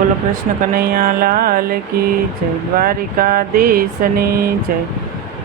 बोलो कृष्ण कन्हैया लाल की जय, द्वारिकाधीशनी जय।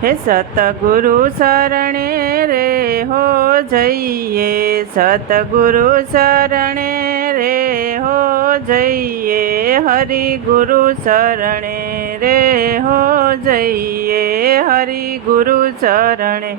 हे सतगुरु शरणे रे हो जइए, सतगुरु शरणे रे हो जइए, हरि गुरु शरणे रे हो जइए, हरि गुरु शरणे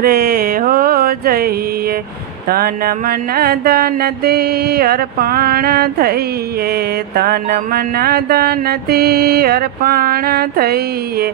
रे हो जइए। तन मन धन दी अर्पण थइए, तन मन धन दी अर्पण थइए,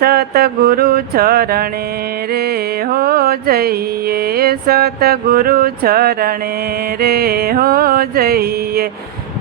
सतगुरु चरणे रे हो जइए, सतगुरु चरणे रे हो जइए।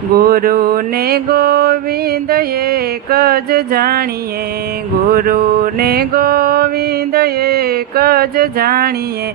गुरु ने गोविंद एक ज जानिए, गुरु ने गोविंद एक ज जानिए,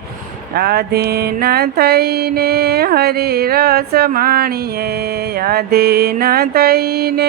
आधीन थईने हरि रस माणिए, आधीन थईने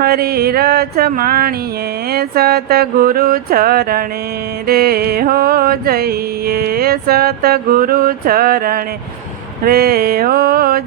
हरि रस माणिए, सतगुरु चरणे रे हो जइए, सतगुरु चरणे रे हो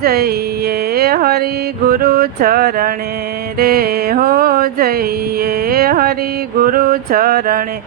जइए, हरि गुरु चरणे रे हो जइए, हरि गुरु चरणे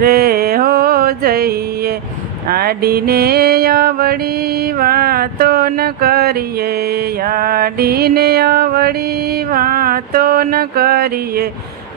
रे हो जइए। आडीने अवड़ी वातो न करिए, आडीने अवड़ी वातो न करिए,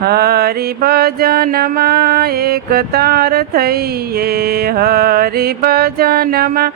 हरि भजन मां एक तार थइए, हरि भजन मां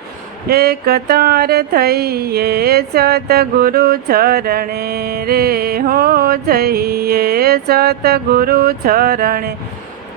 एक तार थइए, सतगुरु चरणे रे हो जइए, सतगुरु चरणे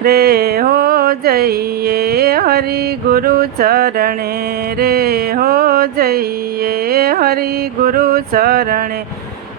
रे हो जइए, हरि गुरु चरणे रे हो जइए, हरि गुरु चरणे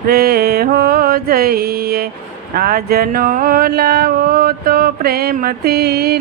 रे हो जइए। આજનો લાવો તો પ્રેમથી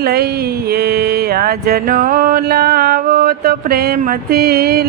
લઈએ, આજનો લાવો તો પ્રેમથી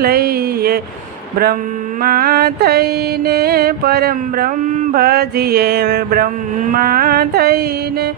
લઈએ, બ્રહ્મા થઈને પરમ બ્રહ્મ ભજીએ, બ્રહ્મા થઈને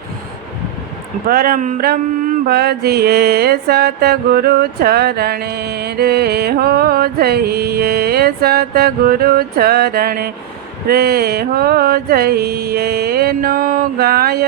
परम ब्रह्म भजिए, सतगुरु चरणे रे हो जइए, सतगुरु चरणे रे हो जइए। नो गाय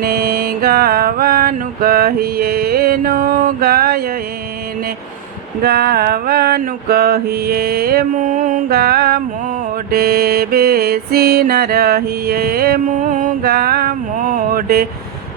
ने गावानु कहिए, नो गाय ने गावानु कहिए, मूंगा मोढे बेसी न रहिए, मूंगा मोढे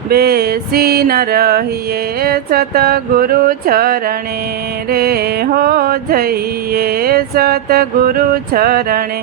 बेसी न रहिए, सतगुरु चरणे रे हो जइए, सतगुरु चरणे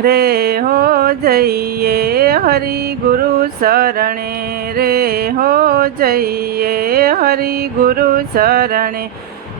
रे हो जइए, हरि गुरु शरणे रे हो जइए, हरि गुरु शरणे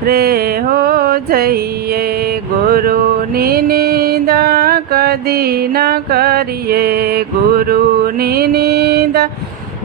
रे हो जइए। गुरु नी निंदा कदी न करिए, गुरु नी निंदा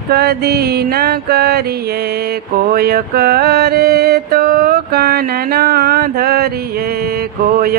कदी न करिए, कोय करे तो कान ना धरिए, कोय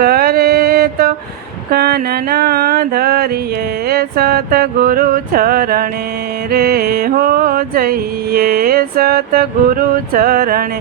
करे तो कान ना धरिए, सतगुरु चरणे रे हो जइए, सतगुरु चरणे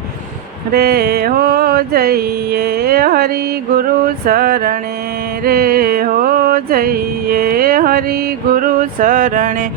रे हो जइए, हरि गुरु शरणे रे हो जइए, हरि गुरु शरणे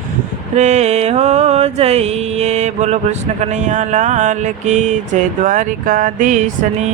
रे हो जइए। बोलो कृष्ण कन्हैया लाल की जय, द्वारिकाधीशनी।